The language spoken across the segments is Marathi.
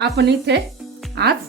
आपण इथे आज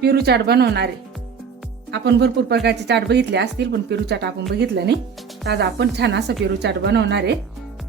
पेरू चाट बनवणार आहे। आपण भरपूर प्रकारचे चाट बघितले असतील, पण पेरू चाट आपण बघितलं नाही। तर आज आपण छान असा पेरू चाट बनवणार आहे।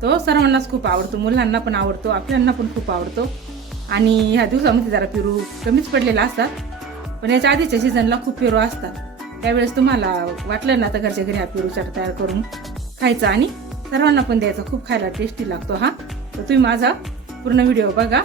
तो सर्वांनाच खूप आवडतो, मुलांना पण आवडतो, आपल्याला पण खूप आवडतो। आणि ह्या दिवसामध्ये जरा पेरू कमीच पडलेला असतात, पण याच्या आधीच्या सीझनला खूप पेरू असतात। त्यावेळेस तुम्हाला वाटलं ना तर घरच्या घरी हा पेरू चाट तयार करून खायचा आणि सर्वांना पण द्यायचा। खूप खायला टेस्टी लागतो हा। तर तुम्ही माझा पूर्ण व्हिडिओ बघा,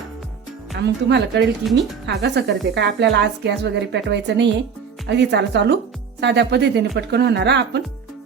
मग तुम्हाला कळेल की मी हा कसं करते। काय आपल्याला आज गॅस वगैरे पेटवायचं नाहीये, अगदी चालू साध्या पद्धतीने पटकन होणारा आपण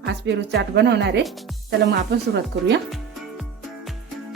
आज पेरू चाट बनवणार आहे। चला मग आपण सुरुवात करूया।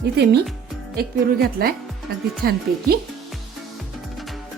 इथे मी एक पेरू घेतलाय अगदी छानपैकी।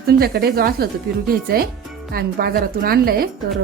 तुमच्याकडे जो असला तो पेरू घ्यायचा आहे। आम्ही बाजारातून आणलाय, तर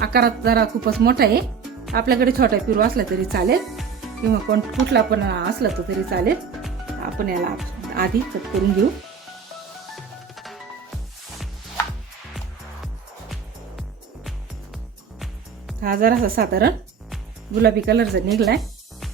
आकारात जरा खूपच मोठा आहे। आपल्याकडे छोटा पेरू असला तरी चालेल, किंवा कुठला पण असला तो तरी चालेल। आपण याला आधी कट करून घेऊ। हा जरासा साधारण गुलाबी कलरचा निघलाय।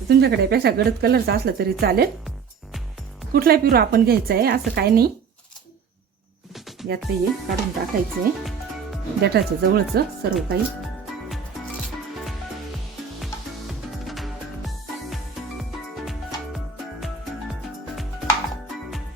तुमच्याकडे यापेक्षा गडद कलरचा असला तरी चालेल। कुठलाही पेरू आपण घ्यायचा आहे असं काही नाही। यात हे काढून टाकायचंय देठाच्या जवळचं सर्व काही।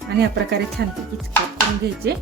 आणि या प्रकारे छानपैकी कट करून घ्यायचे।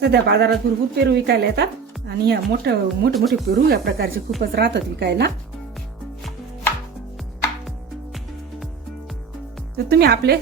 सध्या बाजारात भरपूर पेरू विकायला येतात, आणि या मोठे पेरू या प्रकारचे खूपच राहतात विकायला। तर तुम्ही आपले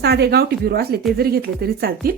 साधे गावठी पेरू असले ते जरी घेतले तरी चालतील,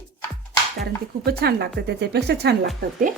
कारण ते खूपच छान लागतात, त्याच्यापेक्षा छान लागतात ते।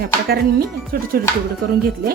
या प्रकारे मी छोटे छोटे तुकडे करून घेतले।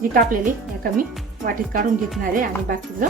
जी कापलेली एका मी वाटीत काढून घेणार आहे, आणि बाकीचं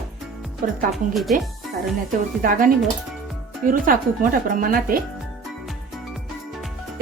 परत कापून घेते, कारण याच्यावरती जागा नाही होत। पेरूचा खूप मोठ्या प्रमाणात आहे।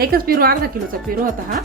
एकच पेरू अर्धा किलोचा पेरू होता हा।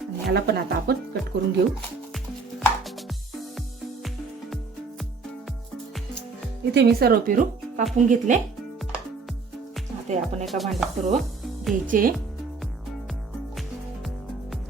आणि याला पण आता आपण कट करून घेऊ। इथे मी सर्व पेरू कापून घेतले। आता आपण एका भांड्यात सर्व घ्यायचे।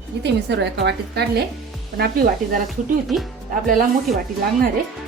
इथे मी सर्व एका वाटीत काढले, पण आपली वाटी जरा छोटी होती, आपल्याला मोठी वाटी लागणार आहे।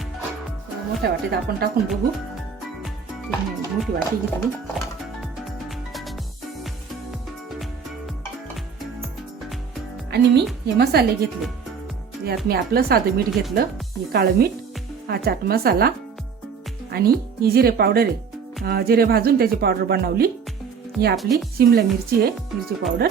मोठ्या वाटीत आपण टाकून बघू। मोठी वाटी घेतली। आणि मी हे मसाले घेतले। यात मी आपलं साधं मीठ घेतलं, हे काळं मीठ, हा चाट मसाला, आणि ही जिरे पावडर आहे। जिरे भाजून त्याची पावडर बनवली। ही आपली शिमला मिरची आहे, मिरची पावडर,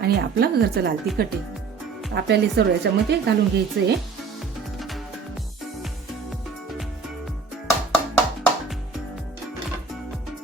आणि आपलं घरचं लाल तिखट आहे। आपल्याला सर्व याच्यामध्ये घालून घ्यायचं आहे।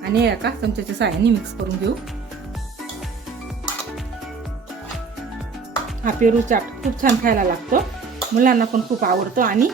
आणि एका चमच्याच्या साहाय्याने मिक्स करून घेऊ। हा पेरू चाट खूप छान खायला लागतो, मुलांना पण खूप आवडतो, आणि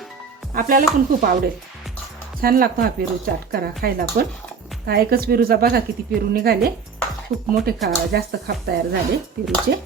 आपल्याला पण खूप आवडेल। छान लागतो हा पेरू चाट, करा खायला पण। हा एकच पेरूचा बघा किती पेरू निघाले, खूप मोठे जास्त खाप तयार झाले पेरूचे।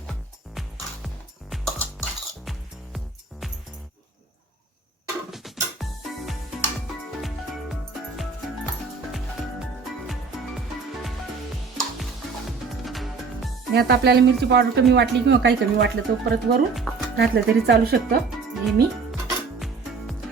यात आपल्याला मिरची पावडर कमी वाटली किंवा काही कमी वाटलं तर परत वरून घातलं तरी चालू शकतं। हे मी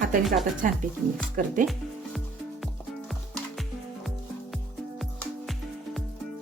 हाताने आता छानपैकी मिक्स करते।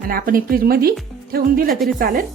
आणि आपण हे फ्रीज मध्ये ठेवून दिलं तरी चालेल,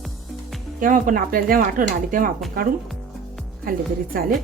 तेव्हा पण आपल्याला जेव्हा आठवण आली तेव्हा आपण काढून खाल्ले तरी चालेल।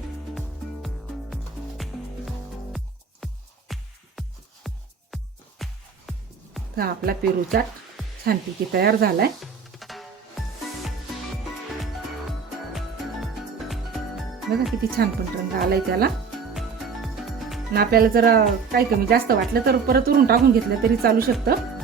तर आपला पेरू चाट छानपैकी तयार झालाय। बघा किती छान पण रंग आलाय त्याला। आणि आपल्याला जरा काही कमी जास्त वाटलं तर परत वरून टाकून घेतलं तरी चालू शकतं।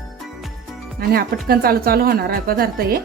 आणि हा पटकन चालू होणारा पदार्थ आहे।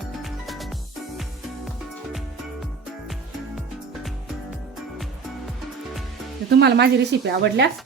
तुम्हाला माझी रेसिपी आवडल्यास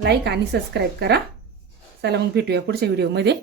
लाईक आणि सबस्क्राईब करा। चला मग भेटूया पुढच्या व्हिडिओमध्ये.